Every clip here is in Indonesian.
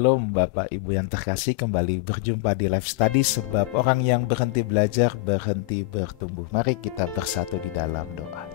Shalom Bapak Ibu yang terkasih, kembali berjumpa di Life Study, sebab orang yang berhenti belajar berhenti bertumbuh. Mari kita bersatu di dalam doa.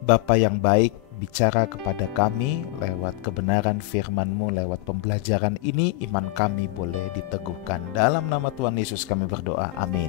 Bapa yang baik, bicara kepada kami lewat kebenaran firman-Mu, lewat pembelajaran ini iman kami boleh diteguhkan. Dalam nama Tuhan Yesus kami berdoa, amin.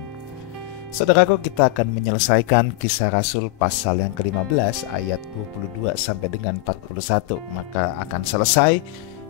Saudaraku, kita akan menyelesaikan Kisah Rasul pasal yang ke-15 ayat 22 sampai dengan 41. Maka akan selesai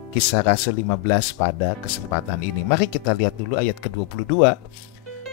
Kisah Rasul 15 pada kesempatan ini. Mari kita lihat dulu ayat ke-22.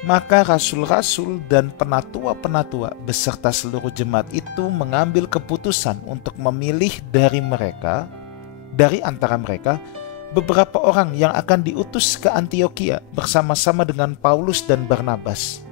Maka rasul-rasul dan penatua-penatua beserta seluruh jemaat itu mengambil keputusan untuk memilih dari antara mereka, beberapa orang yang akan diutus ke Antiokhia bersama-sama dengan Paulus dan Barnabas,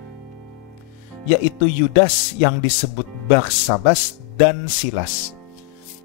yaitu Yudas yang disebut Barsabas dan Silas.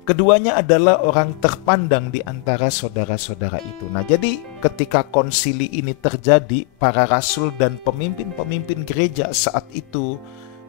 Keduanya adalah orang terpandang di antara saudara-saudara itu. Nah, jadi ketika konsili ini terjadi, para rasul dan pemimpin-pemimpin gereja saat itu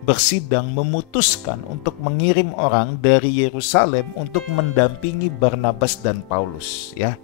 bersidang memutuskan untuk mengirim orang dari Yerusalem untuk mendampingi Barnabas dan Paulus, ya,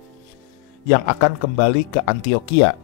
yang akan kembali ke Antiokhia.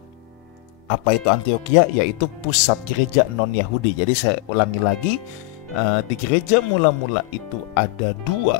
Apa itu Antiokhia? Yaitu pusat gereja non-Yahudi. Jadi saya ulangi lagi, di gereja mula-mula itu ada dua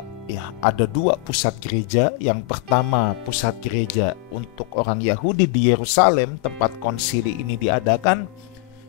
pusat gereja. Yang pertama pusat gereja untuk orang Yahudi di Yerusalem, tempat konsili ini diadakan.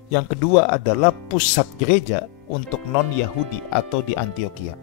Yang kedua adalah pusat gereja untuk non-Yahudi atau di Antiokhia.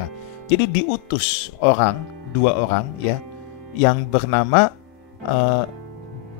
Nah, jadi diutus dua orang ya, yang bernama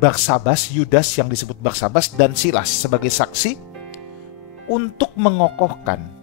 Barsabas, Yudas yang disebut Barsabas, dan Silas sebagai saksi untuk mengokohkan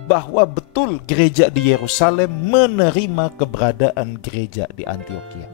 bahwa betul gereja di Yerusalem menerima keberadaan gereja di Antiokhia.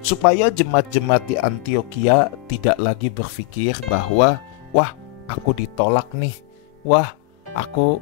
Supaya jemaat-jemaat di Antiokhia tidak lagi berpikir bahwa wah, aku ditolak nih, wah, aku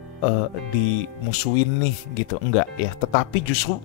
dimusuhin nih gitu. Enggak ya, tetapi justru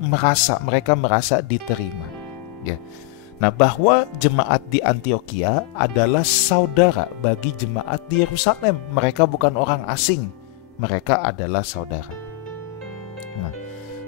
mereka merasa diterima ya. Nah, bahwa jemaat di Antiokhia adalah saudara bagi jemaat di Yerusalem. Mereka bukan orang asing, mereka adalah saudara. Nah,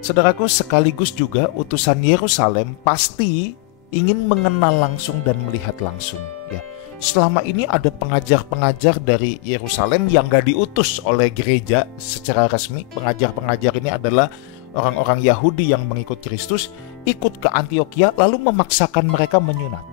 saudaraku, sekaligus juga utusan Yerusalem pasti ingin mengenal langsung dan melihat langsung. Ya, selama ini ada pengajar-pengajar dari Yerusalem yang gak diutus oleh gereja secara resmi. Pengajar-pengajar ini adalah orang-orang Yahudi yang mengikut Kristus, ikut ke Antiokhia lalu memaksakan mereka menyunat.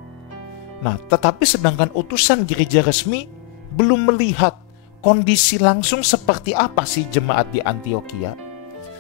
Nah, tetapi sedangkan utusan gereja resmi belum melihat kondisi langsung seperti apa sih jemaat di Antiokhia.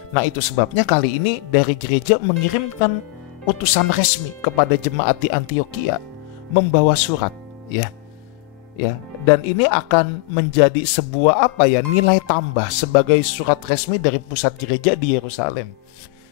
Nah, itu sebabnya kali ini dari gereja mengirimkan utusan resmi kepada jemaat di Antiokhia membawa surat ya. Dan ini akan menjadi sebuah nilai tambah sebagai surat resmi dari pusat gereja di Yerusalem.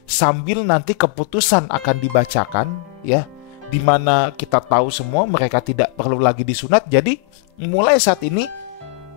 Sambil nanti keputusan akan dibacakan ya, di mana kita tahu semua mereka tidak perlu lagi disunat. Jadi mulai saat ini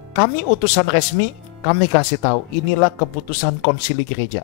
kami utusan resmi, kami kasih tahu inilah keputusan konsili gereja.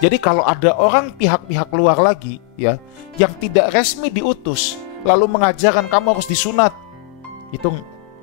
Jadi kalau ada orang pihak-pihak luar lagi ya yang tidak resmi diutus lalu mengajarkan kamu harus disunat, itu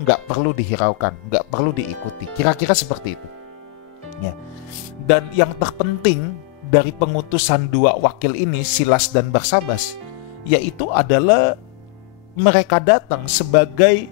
nggak perlu dihiraukan, nggak perlu diikuti. Kira-kira seperti itu ya. Dan yang terpenting dari pengutusan dua wakil ini, Silas dan Barsabas, yaitu adalah mereka datang sebagai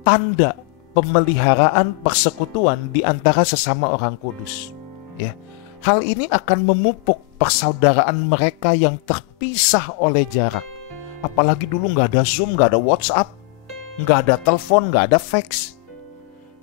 tanda pemeliharaan persekutuan di antara sesama orang kudus ya. Hal ini akan memupuk persaudaraan mereka yang terpisah oleh jarak. Apalagi dulu nggak ada Zoom, nggak ada WhatsApp, nggak ada telepon, nggak ada fax.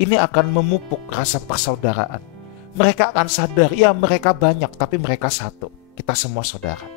Ini akan memupuk rasa persaudaraan. Mereka akan sadar, ya mereka banyak tapi mereka satu. Kita semua saudara.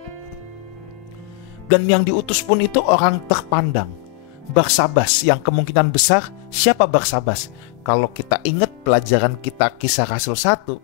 Dan yang diutus pun itu orang terpandang. Barsabas, yang kemungkinan besar, siapa Barsabas? Kalau kita ingat pelajaran kita Kisah Rasul 1,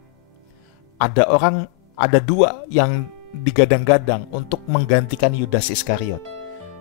ada dua yang digadang-gadang untuk menggantikan Yudas Iskariot.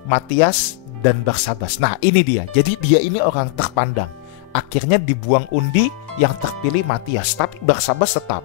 Matias dan Barsabas. Nah, ini dia. Jadi dia ini orang terpandang. Akhirnya dibuang undi, yang terpilih Matias, tapi Barsabas tetap.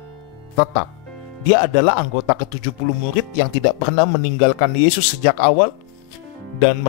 Dia adalah anggota ke-70 murid yang tidak pernah meninggalkan Yesus sejak awal, dan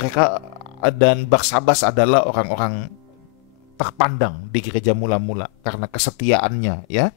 Barsabas adalah orang-orang terpandang di gereja mula-mula karena kesetiaannya ya.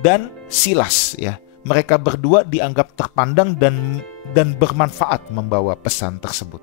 Dan Silas ya, Mereka berdua dianggap terpandang dan bermanfaat membawa pesan tersebut.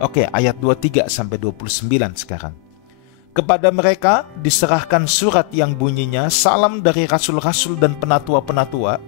Oke, ayat 23 sampai 29 sekarang. Kepada mereka diserahkan surat yang bunyinya, salam dari rasul-rasul dan penatua-penatua,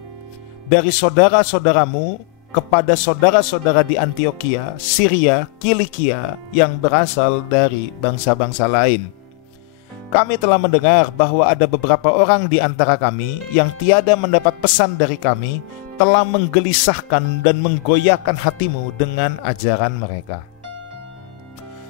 dari saudara-saudaramu kepada saudara-saudara di Antioquia, Syria, Kilikia yang berasal dari bangsa-bangsa lain. Kami telah mendengar bahwa ada beberapa orang di antara kami yang tiada mendapat pesan dari kami, telah menggelisahkan dan menggoyahkan hatimu dengan ajaran mereka.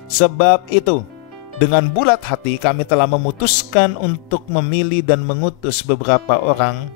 Sebab itu, dengan bulat hati kami telah memutuskan untuk memilih dan mengutus beberapa orang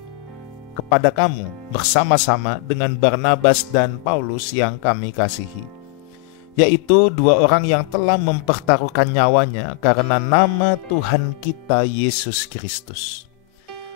kepada kamu bersama-sama dengan Barnabas dan Paulus yang kami kasihi, yaitu dua orang yang telah mempertaruhkan nyawanya karena nama Tuhan kita Yesus Kristus.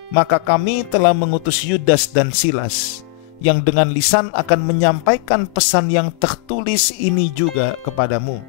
Maka kami telah mengutus Yudas dan Silas, yang dengan lisan akan menyampaikan pesan yang tertulis ini juga kepadamu.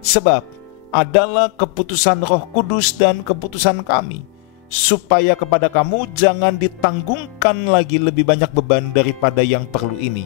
Sebab adalah keputusan Roh Kudus dan keputusan kami, supaya kepada kamu jangan ditanggungkan lagi lebih banyak beban daripada yang perlu ini.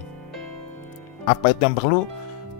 Apa itu yang perlu?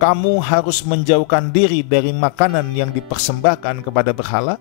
Kamu harus menjauhkan diri dari makanan yang dipersembahkan kepada berhala,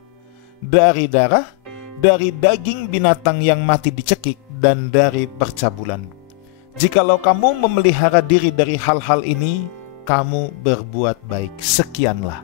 dari darah, dari daging binatang yang mati dicekik, dan dari percabulan. Jikalau kamu memelihara diri dari hal-hal ini, kamu berbuat baik. Sekianlah.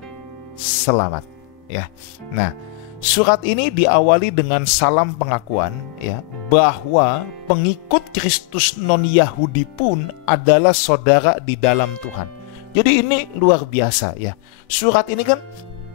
Selamat. Ya. Nah, surat ini diawali dengan salam pengakuan, ya, bahwa pengikut Kristus non-Yahudi pun adalah saudara di dalam Tuhan. Jadi ini luar biasa, ya. Surat ini kan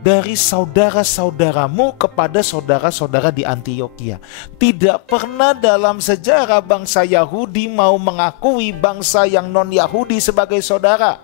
dari saudara-saudaramu kepada saudara-saudara di Antioquia. Tidak pernah dalam sejarah bangsa Yahudi mau mengakui bangsa yang non-Yahudi sebagai saudara.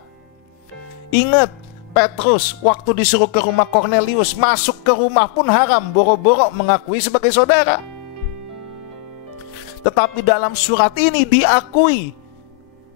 Ingat, Petrus waktu disuruh ke rumah Kornelius, masuk ke rumah pun haram, boro-boro mengakui sebagai saudara. Tetapi dalam surat ini diakui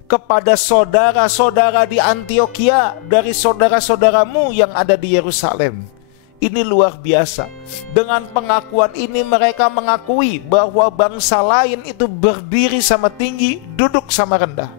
kepada saudara-saudara di Antioquia dari saudara-saudaramu yang ada di Yerusalem. Ini luar biasa. Dengan pengakuan ini mereka mengakui bahwa bangsa lain itu berdiri sama tinggi, duduk sama rendah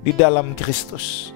di dalam Kristus.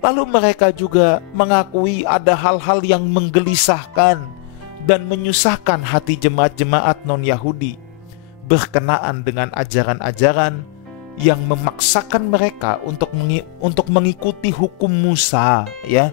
Lalu mereka juga mengakui ada hal-hal yang menggelisahkan dan menyusahkan hati jemaat-jemaat non-Yahudi berkenaan dengan ajaran-ajaran yang memaksakan mereka untuk mengikuti hukum Musa, ya,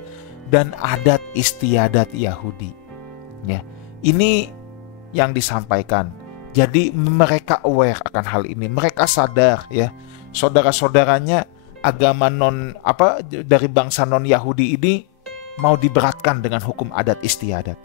dan adat istiadat Yahudi. Ya, ini yang disampaikan. Jadi mereka aware akan hal ini. Mereka sadar, ya, saudara-saudaranya agama dari bangsa non Yahudi ini mau diberatkan dengan hukum adat istiadat.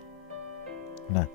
Nah,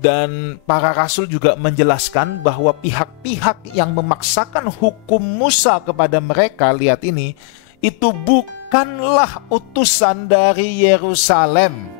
dan para rasul juga menjelaskan bahwa pihak-pihak yang memaksakan hukum Musa kepada mereka, lihat ini, itu bukanlah utusan dari Yerusalem,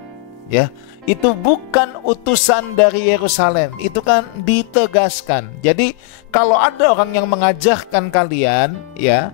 ya. Itu bukan utusan dari Yerusalem. Itu kan ditegaskan. Jadi kalau ada orang yang mengajarkan kalian, ya,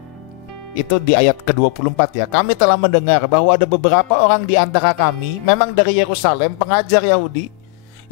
itu di ayat ke-24, ya. Kami telah mendengar bahwa ada beberapa orang di antara kami, memang dari Yerusalem, pengajar Yahudi,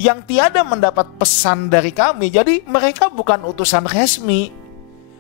yang tiada mendapat pesan dari kami. Jadi mereka bukan utusan resmi.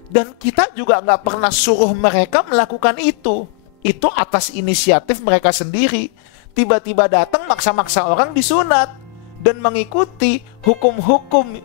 Dan kita juga gak pernah suruh mereka melakukan itu. Itu atas inisiatif mereka sendiri. Tiba-tiba datang maksa-maksa orang disunat dan mengikuti hukum-hukum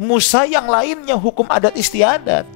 Musa yang lainnya, hukum adat istiadat.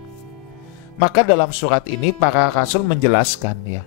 Maka dalam surat ini para rasul menjelaskan, ya,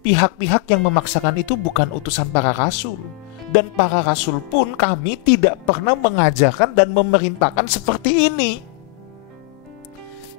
pihak-pihak yang memaksakan itu bukan utusan para rasul. Dan para rasul pun kami tidak pernah mengajarkan dan memerintahkan seperti ini.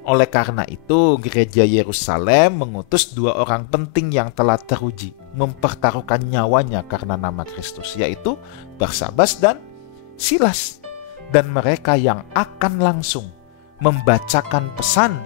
Oleh karena itu, gereja Yerusalem mengutus dua orang penting yang telah teruji, mempertaruhkan nyawanya karena nama Kristus, yaitu Barnabas dan Silas. Dan mereka yang akan langsung membacakan pesan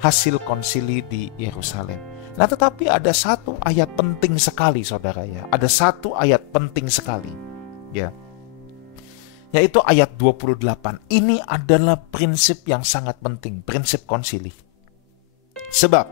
hasil konsili di Yerusalem. Nah, tetapi ada satu ayat penting sekali, saudara, ya. Ada satu ayat penting sekali, ya. Yaitu ayat 28. Ini adalah prinsip yang sangat penting, prinsip konsili. Sebab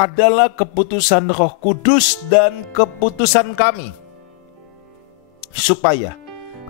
adalah keputusan Roh Kudus dan keputusan kami, supaya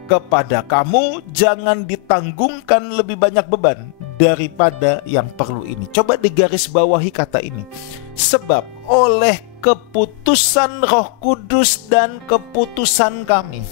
kepada kamu jangan ditanggungkan lebih banyak beban daripada yang perlu ini. Coba digarisbawahi kata ini. Sebab oleh keputusan Roh Kudus dan keputusan kami.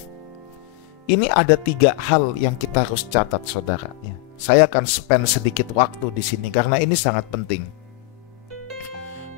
Ini ada 3 hal yang kita harus catat, saudara. Saya akan spend sedikit waktu di sini karena ini sangat penting.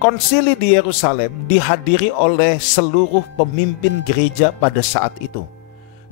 Konsili di Yerusalem dihadiri oleh seluruh pemimpin gereja pada saat itu,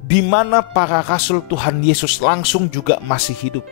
di mana para rasul Tuhan Yesus langsung juga masih hidup.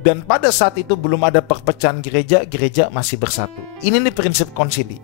Dan pada saat itu belum ada perpecahan gereja, gereja masih bersatu. Ini nih prinsip konsili.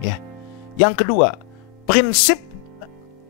Ya. Yang kedua, prinsip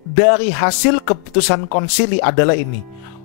dari hasil keputusan konsili adalah ini.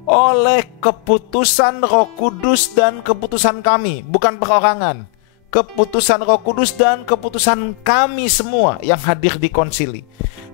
Oleh keputusan Roh Kudus dan keputusan kami, bukan perorangan. Keputusan Roh Kudus dan keputusan kami semua yang hadir di konsili.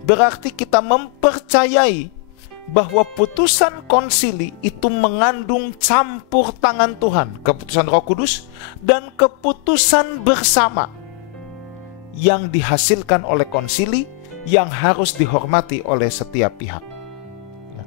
Berarti kita mempercayai bahwa putusan konsili itu mengandung campur tangan Tuhan, keputusan Roh Kudus dan keputusan bersama yang dihasilkan oleh konsili yang harus dihormati oleh setiap pihak.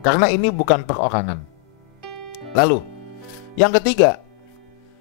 Karena ini bukan perorangan. Lalu, yang ketiga,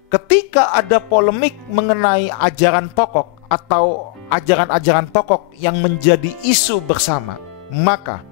ketika ada polemik mengenai ajaran pokok atau ajaran-ajaran pokok yang menjadi isu bersama, maka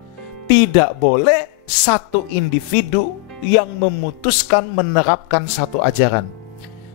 tidak boleh satu individu yang memutuskan menerapkan satu ajaran,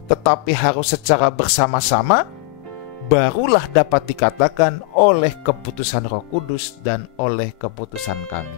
tetapi harus secara bersama-sama, barulah dapat dikatakan oleh keputusan Roh Kudus dan oleh keputusan kami.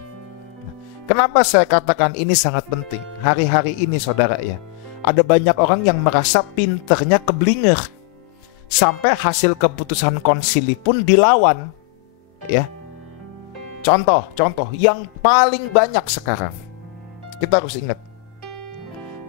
Kenapa saya katakan ini sangat penting? Hari-hari ini, saudara, ya, ada banyak orang yang merasa pinternya keblinger, sampai hasil keputusan konsili pun dilawan, ya. Contoh yang paling banyak sekarang, kita harus ingat,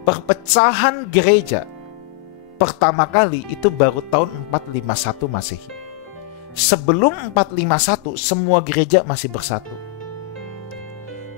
perpecahan gereja pertama kali itu baru tahun 451 Masehi. Sebelum 451 semua gereja masih bersatu.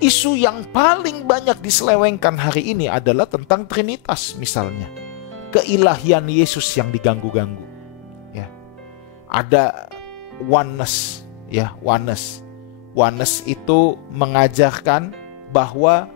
Isu yang paling banyak diselewengkan hari ini adalah tentang Trinitas misalnya. Keilahian Yesus yang diganggu-ganggu. Ya. Ada oneness, ya, oneness. Oneness itu mengajarkan bahwa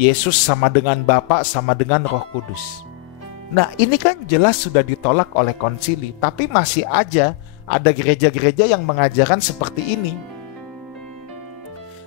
Yesus sama dengan Bapa, sama dengan Roh Kudus. Nah, ini kan jelas sudah ditolak oleh konsili, tapi masih aja ada gereja-gereja yang mengajarkan seperti ini.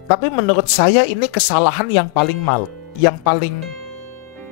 Tapi menurut saya ini kesalahan yang paling mild, yang paling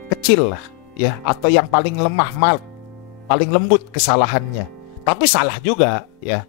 kecil lah, ya, atau yang paling lemah, mild, paling lembut kesalahannya. Tapi salah juga, ya.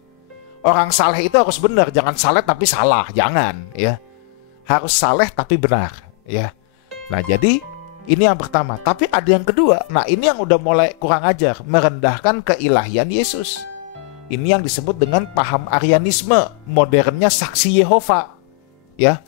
Orang saleh itu harus benar, jangan saleh tapi salah, jangan, ya. Harus saleh tapi benar, ya. Nah, jadi ini yang pertama. Tapi ada yang kedua. Nah, ini yang udah mulai kurang ajar, merendahkan keilahian Yesus. Ini yang disebut dengan paham Arianisme, modernnya saksi Yehova. Ya,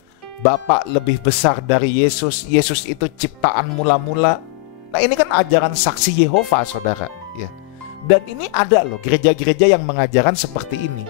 Bapa lebih besar dari Yesus. Yesus itu ciptaan mula-mula. Nah, ini kan ajaran saksi Yehova, saudara. Ya. Dan ini ada loh gereja-gereja yang mengajarkan seperti ini.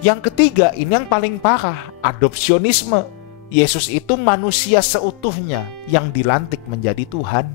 Yang ketiga, ini yang paling parah, adopsionisme. Yesus itu manusia seutuhnya yang dilantik menjadi Tuhan.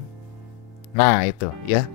Nah, itu ya.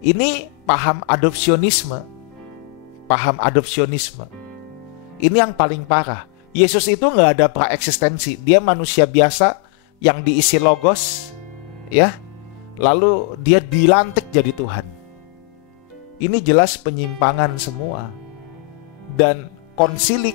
Ini paham adopsionisme. Paham adopsionisme. Ini yang paling parah. Yesus itu nggak ada praeksistensi. Dia manusia biasa yang diisi logos, ya. Lalu dia dilantik jadi Tuhan. Ini jelas penyimpangan semua. Dan konsili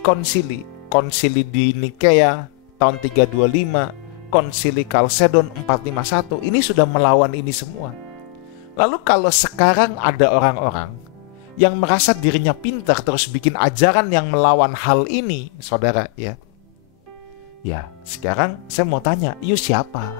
di Nikea tahun 325, konsili Kalsedon 451, ini sudah melawan ini semua. Lalu kalau sekarang ada orang-orang yang merasa dirinya pintar terus bikin ajaran yang melawan hal ini, saudara, ya. Ya, sekarang saya mau tanya, you siapa?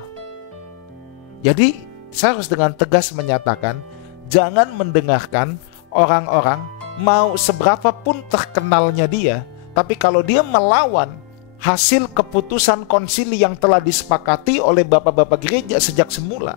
Jadi, saya harus dengan tegas menyatakan, jangan mendengarkan orang-orang mau seberapa pun terkenalnya dia, tapi kalau dia melawan hasil keputusan konsili yang telah disepakati oleh bapak-bapak gereja sejak semula,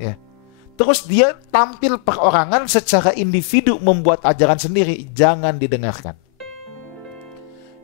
ya, terus dia tampil perorangan secara individu membuat ajaran sendiri, jangan didengarkan.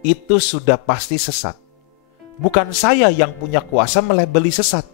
Itu sudah pasti sesat. Bukan saya yang punya kuasa melabeli sesat,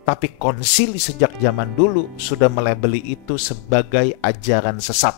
tapi konsili sejak zaman dulu sudah melabeli itu sebagai ajaran sesat.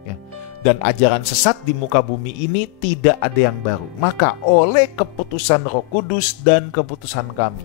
Ya. Dan ajaran sesat di muka bumi ini tidak ada yang baru. Maka oleh keputusan Roh Kudus dan keputusan kami,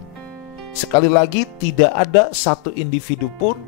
sekali lagi tidak ada satu individu pun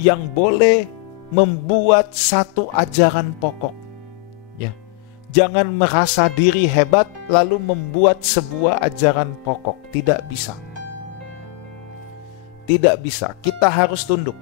yang boleh membuat satu ajaran pokok. Ya. Jangan merasa diri hebat lalu membuat sebuah ajaran pokok. Tidak bisa. Tidak bisa. Kita harus tunduk.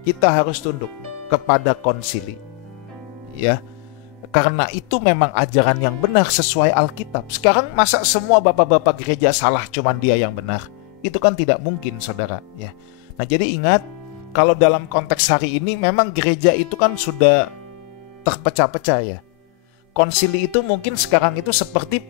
Kita harus tunduk kepada konsili. Ya, karena itu memang ajaran yang benar sesuai Alkitab. Sekarang masa semua bapak-bapak gereja salah, cuman dia yang benar? Itu kan tidak mungkin, saudara. Ya. Nah, jadi ingat, kalau dalam konteks hari ini memang gereja itu kan sudah terpecah-pecah ya. Konsili itu mungkin sekarang itu seperti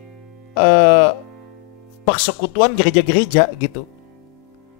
persekutuan gereja-gereja gitu.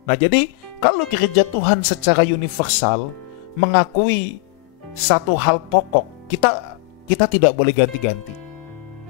Nah, jadi kalau gereja Tuhan secara universal mengakui satu hal pokok, kita tidak boleh ganti-ganti.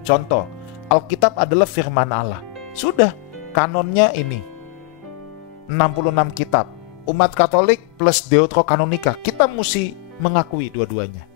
Contoh, Alkitab adalah firman Allah. Sudah, kanonnya ini 66 kitab. Umat Katolik plus Deuterokanonika, kita mesti mengakui dua-duanya.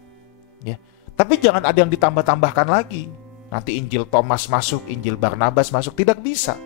Ya. Tapi jangan ada yang ditambah-tambahkan lagi. Nanti Injil Thomas masuk, Injil Barnabas masuk, tidak bisa.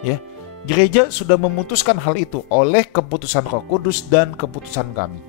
Ya. Gereja sudah memutuskan hal itu oleh keputusan Roh Kudus dan keputusan kami.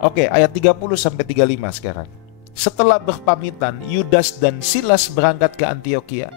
Oke, ayat 30-35 sekarang. Setelah berpamitan, Yudas dan Silas berangkat ke Antiokhia.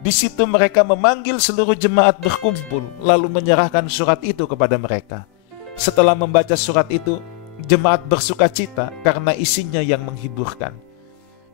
Di situ mereka memanggil seluruh jemaat berkumpul, lalu menyerahkan surat itu kepada mereka. Setelah membaca surat itu, jemaat bersukacita karena isinya yang menghiburkan.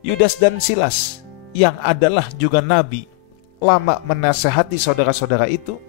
Yudas dan Silas, yang adalah juga nabi, lama menasehati saudara-saudara itu,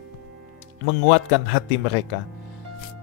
menguatkan hati mereka.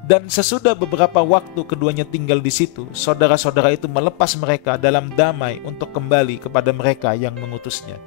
Dan sesudah beberapa waktu keduanya tinggal di situ, saudara-saudara itu melepas mereka dalam damai untuk kembali kepada mereka yang mengutusnya.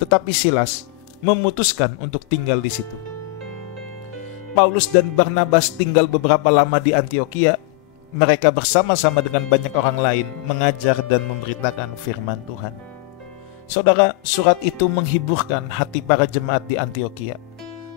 Tetapi Silas memutuskan untuk tinggal di situ. Paulus dan Barnabas tinggal beberapa lama di Antiokhia. Mereka bersama-sama dengan banyak orang lain mengajar dan memberitakan firman Tuhan. Saudara, surat itu menghiburkan hati para jemaat di Antiokhia.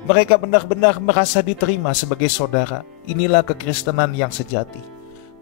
Mereka benar-benar merasa diterima sebagai saudara. Inilah kekristenan yang sejati.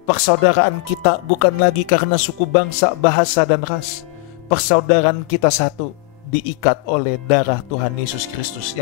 Persaudaraan kita bukan lagi karena suku, bangsa, bahasa, dan ras. Persaudaraan kita satu, diikat oleh darah Tuhan Yesus Kristus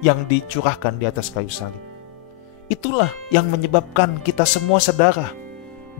yang dicurahkan di atas kayu salib. Itulah yang menyebabkan kita semua saudara.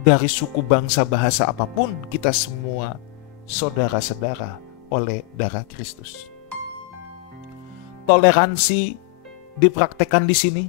Dari suku, bangsa, bahasa apapun, kita semua saudara-saudara oleh darah Kristus. Toleransi dipraktekkan di sini,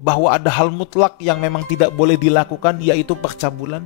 bahwa ada hal mutlak yang memang tidak boleh dilakukan, yaitu percabulan.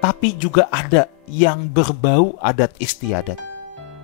Tapi juga ada yang berbau adat istiadat.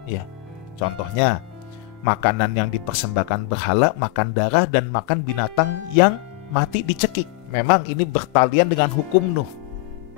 Ya, contohnya makanan yang dipersembahkan berhala, makan darah, dan makan binatang yang mati dicekik. Memang ini bertalian dengan hukum Nuh.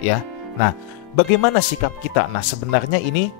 Ya, nah bagaimana sikap kita? Nah sebenarnya ini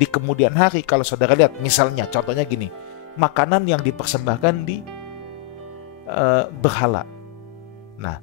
di kemudian hari, kalau saudara lihat, misalnya contohnya gini, makanan yang dipersembahkan di berhala. Nah,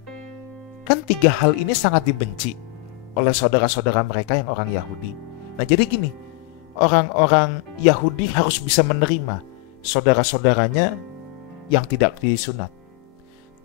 kan tiga hal ini sangat dibenci oleh saudara-saudara mereka yang orang Yahudi. Nah, jadi gini, orang-orang Yahudi harus bisa menerima saudara-saudaranya yang tidak disunat.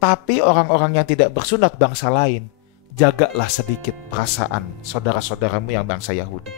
Tapi orang-orang yang tidak bersunat bangsa lain, jagalah sedikit perasaan saudara-saudaramu yang bangsa Yahudi.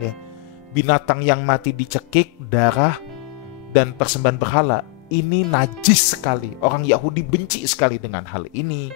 Ya. Binatang yang mati dicekik, darah, dan persembahan berhala, ini najis sekali. Orang Yahudi benci sekali dengan hal ini.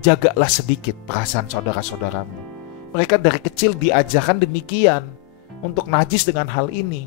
Jagalah sedikit perasaan saudara-saudaramu. Mereka dari kecil diajarkan demikian, untuk najis dengan hal ini.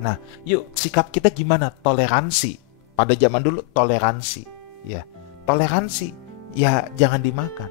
Nah, yuk sikap kita gimana? Toleransi. Pada zaman dulu toleransi. Ya, toleransi. Ya, jangan dimakan.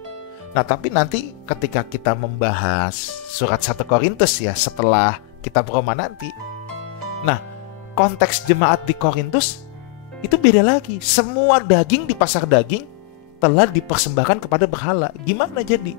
Nah, tapi nanti ketika kita membahas surat 1 Korintus ya, setelah kitab Roma nanti. Nah, konteks jemaat di Korintus itu beda lagi. Semua daging di pasar daging telah dipersembahkan kepada berhala. Gimana jadi?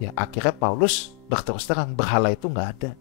Ya, akhirnya Paulus berterus terang, berhala itu nggak ada.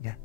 Ya.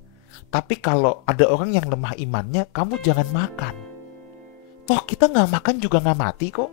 Tapi kalau ada orang yang lemah imannya, kamu jangan makan. Toh kita nggak makan juga nggak mati kok.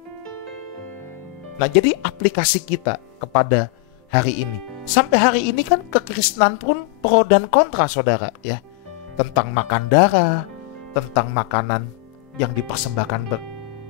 Nah, jadi aplikasi kita kepada hari ini. Sampai hari ini kan kekristenan pun pro dan kontra, saudara, ya. Tentang makan darah, tentang makanan yang dipersembahkan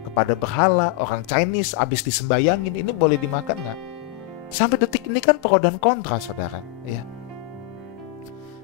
kepada berhala. Orang Chinese habis disembayangin, ini boleh dimakan nggak? Sampai detik ini kan pro dan kontra, saudara, ya.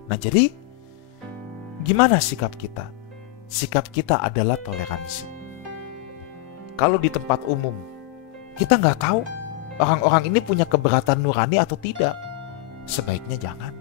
Nah, jadi gimana sikap kita? Sikap kita adalah toleransi. Kalau di tempat umum kita nggak tahu orang-orang ini punya keberatan nurani atau tidak, sebaiknya jangan.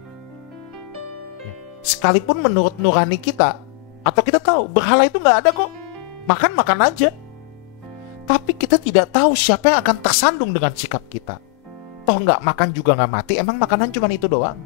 Sekalipun menurut nurani kita, atau kita tahu berhala itu nggak ada kok, makan aja. Tapi kita tidak tahu siapa yang akan tersandung dengan sikap kita. Toh nggak makan juga nggak mati, emang makanan cuma itu doang.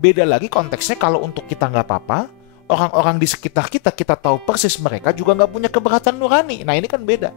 Beda lagi konteksnya kalau untuk kita nggak apa-apa, orang-orang di sekitar kita tahu persis mereka juga nggak punya keberatan nurani. Nah, ini kan beda.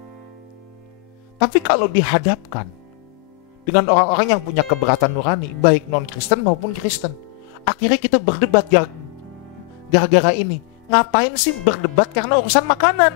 Tapi kalau dihadapkan dengan orang-orang yang punya keberatan nurani, baik non-Kristen maupun Kristen, akhirnya kita berdebat gara-gara ini. Ngapain sih berdebat karena urusan makanan?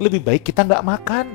Lebih baik kita nggak makan,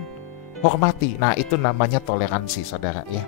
hormati. Nah, itu namanya toleransi, saudara, ya.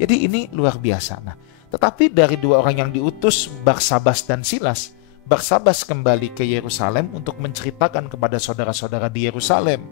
Jadi ini luar biasa. Nah, tetapi dari dua orang yang diutus, Barsabas dan Silas, Barsabas kembali ke Yerusalem untuk menceritakan kepada saudara-saudara di Yerusalem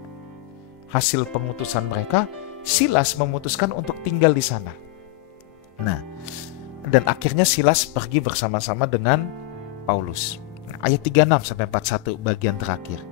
hasil pengutusan mereka. Silas memutuskan untuk tinggal di sana. Nah, dan akhirnya Silas pergi bersama-sama dengan Paulus. Ayat 36-41 bagian terakhir.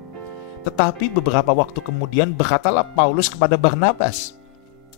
Tetapi beberapa waktu kemudian berkatalah Paulus kepada Barnabas,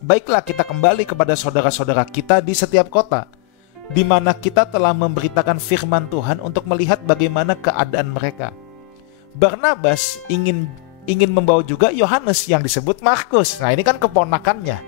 "Baiklah, kita kembali kepada saudara-saudara kita di setiap kota, di mana kita telah memberitakan firman Tuhan untuk melihat bagaimana keadaan mereka." Barnabas ingin membawa juga Yohanes yang disebut Markus. Nah, ini kan keponakannya.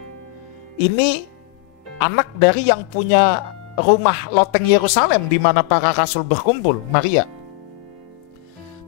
Ini anak dari yang punya rumah loteng Yerusalem di mana para rasul berkumpul, Maria.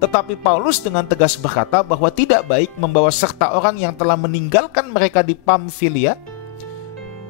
Tetapi Paulus dengan tegas berkata bahwa tidak baik membawa serta orang yang telah meninggalkan mereka di Pamfilia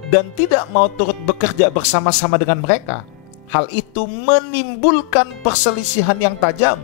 dan tidak mau turut bekerja bersama-sama dengan mereka. Hal itu menimbulkan perselisihan yang tajam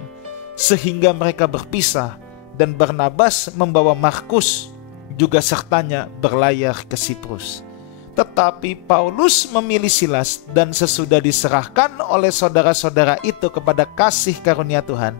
sehingga mereka berpisah, dan Barnabas membawa Markus juga sertanya berlayar ke Siprus. Tetapi Paulus memilih Silas, dan sesudah diserahkan oleh saudara-saudara itu kepada kasih karunia Tuhan,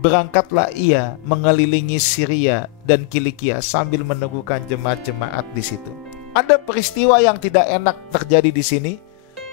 berangkatlah ia mengelilingi Syria dan Kilikia sambil meneguhkan jemaat-jemaat di situ. Ada peristiwa yang tidak enak terjadi di sini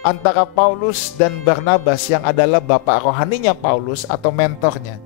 antara Paulus dan Barnabas yang adalah bapak rohaninya Paulus atau mentornya.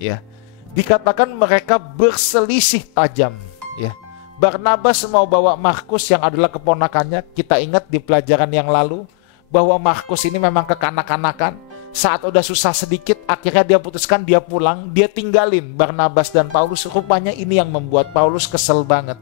Ya, dikatakan mereka berselisih tajam. Ya, Barnabas mau bawa Markus yang adalah keponakannya. Kita ingat di pelajaran yang lalu bahwa Markus ini memang kekanak-kanakan. Saat udah susah sedikit, akhirnya dia putuskan dia pulang, dia tinggalin Barnabas dan Paulus. Rupanya ini yang membuat Paulus kesel banget.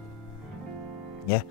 Ya.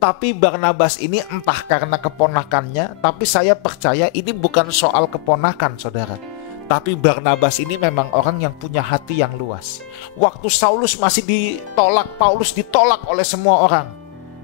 Tapi Barnabas ini entah karena keponakannya, tapi saya percaya ini bukan soal keponakan, saudara. Tapi Barnabas ini memang orang yang punya hati yang luas. Waktu Saulus masih ditolak, Paulus ditolak oleh semua orang,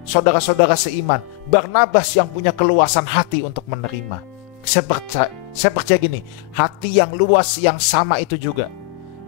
saudara-saudara seiman, Barnabas yang punya keluasan hati untuk menerima. Saya percaya gini, hati yang luas yang sama itu juga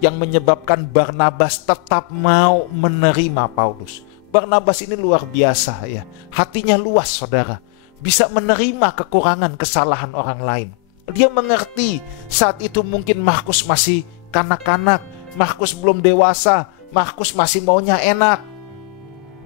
yang menyebabkan Barnabas tetap mau menerima Paulus. Barnabas ini luar biasa, ya. Hatinya luas, saudara. Bisa menerima kekurangan, kesalahan orang lain. Dia mengerti saat itu mungkin Markus masih kanak-kanak, Markus belum dewasa, Markus masih maunya enak.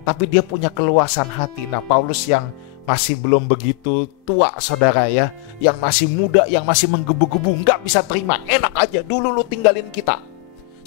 Tapi dia punya keluasan hati. Nah, Paulus yang masih belum begitu tua, saudara, ya, yang masih muda, yang masih menggebu-gebu, nggak bisa terima. Enak aja, dulu lu tinggalin kita,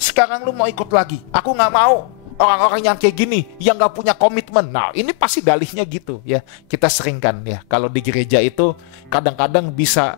sekarang lu mau ikut lagi. Aku nggak mau. Orang-orang yang kayak gini, yang nggak punya komitmen. Nah, ini pasti dalihnya gitu, ya. Kita sering kan, ya, kalau di gereja itu kadang-kadang bisa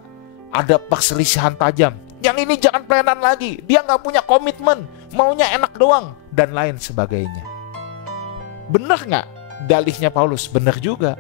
ada perselisihan tajam. Yang ini jangan pelayanan lagi, dia nggak punya komitmen, maunya enak doang, dan lain sebagainya. Bener nggak dalihnya Paulus? Bener juga.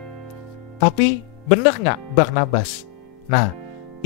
Tapi bener nggak Barnabas? Nah,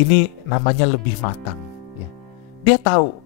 ini namanya lebih matang. Ya. Dia tahu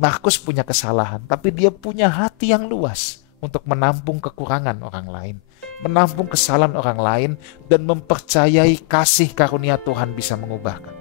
Markus punya kesalahan, tapi dia punya hati yang luas untuk menampung kekurangan orang lain, menampung kesalahan orang lain, dan mempercayai kasih karunia Tuhan bisa mengubahkan.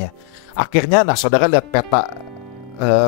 Ya. Akhirnya, nah, saudara lihat peta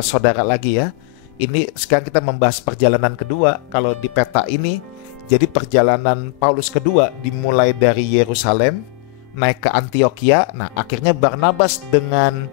saudara lagi, ya. Ini sekarang kita membahas perjalanan kedua. Kalau di peta ini, jadi perjalanan Paulus kedua dimulai dari Yerusalem naik ke Antioquia. Nah, akhirnya Barnabas dengan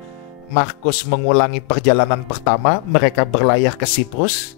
Markus mengulangi perjalanan pertama, mereka berlayar ke Siprus.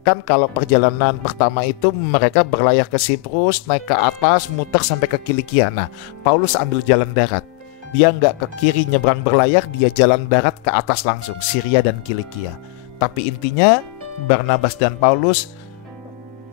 Kan kalau perjalanan pertama itu mereka berlayar ke Siprus, naik ke atas, muter sampai ke Kilikia. Nah, Paulus ambil jalan darat. Dia nggak ke kiri nyebrang berlayar, dia jalan darat ke atas langsung, Syria dan Kilikia. Tapi intinya Barnabas dan Paulus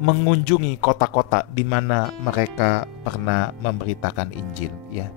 mengunjungi kota-kota di mana mereka pernah memberitakan Injil. Ya,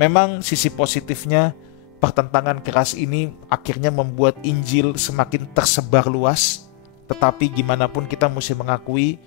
memang sisi positifnya pertentangan keras ini akhirnya membuat Injil semakin tersebar luas. Tetapi gimana pun kita mesti mengakui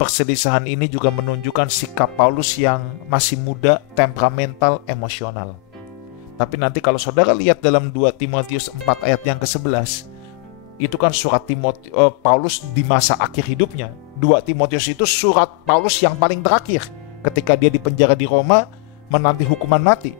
perselisihan ini juga menunjukkan sikap Paulus yang masih muda, temperamental, emosional. Tapi nanti kalau saudara lihat dalam 2 Timotius 4 ayat yang ke-11, itu kan surat Paulus di masa akhir hidupnya. 2 Timotius itu surat Paulus yang paling terakhir ketika dia dipenjara di Roma menanti hukuman mati.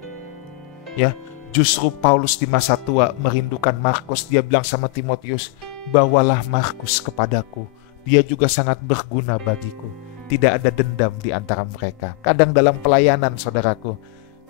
Ya, justru Paulus di masa tua merindukan Markus. Dia bilang sama Timotius, bawalah Markus kepadaku. Dia juga sangat berguna bagiku. Tidak ada dendam di antara mereka. Kadang dalam pelayanan, saudaraku,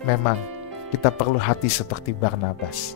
memang kita perlu hati seperti Barnabas.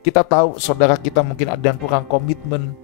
Kita tahu saudara kita mungkin ada yang kurang komitmen,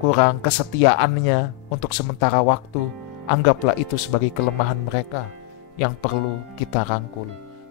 kurang kesetiaannya untuk sementara waktu. Anggaplah itu sebagai kelemahan mereka yang perlu kita rangkul.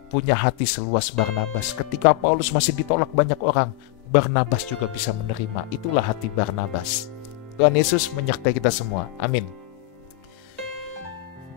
Punya hati seluas Barnabas. Ketika Paulus masih ditolak banyak orang, Barnabas juga bisa menerima. Itulah hati Barnabas. Tuhan Yesus menyertai kita semua. Amin.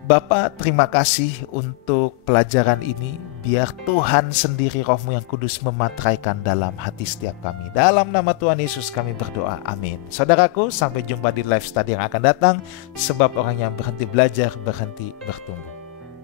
Bapa, terima kasih untuk pelajaran ini. Biar Tuhan sendiri, Roh-Mu yang kudus memateraikan dalam hati setiap kami. Dalam nama Tuhan Yesus kami berdoa. Amin. Saudaraku, sampai jumpa di live study yang akan datang. Sebab orang yang berhenti belajar, berhenti bertumbuh.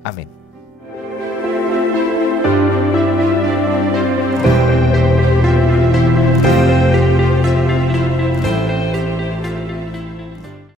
Amin.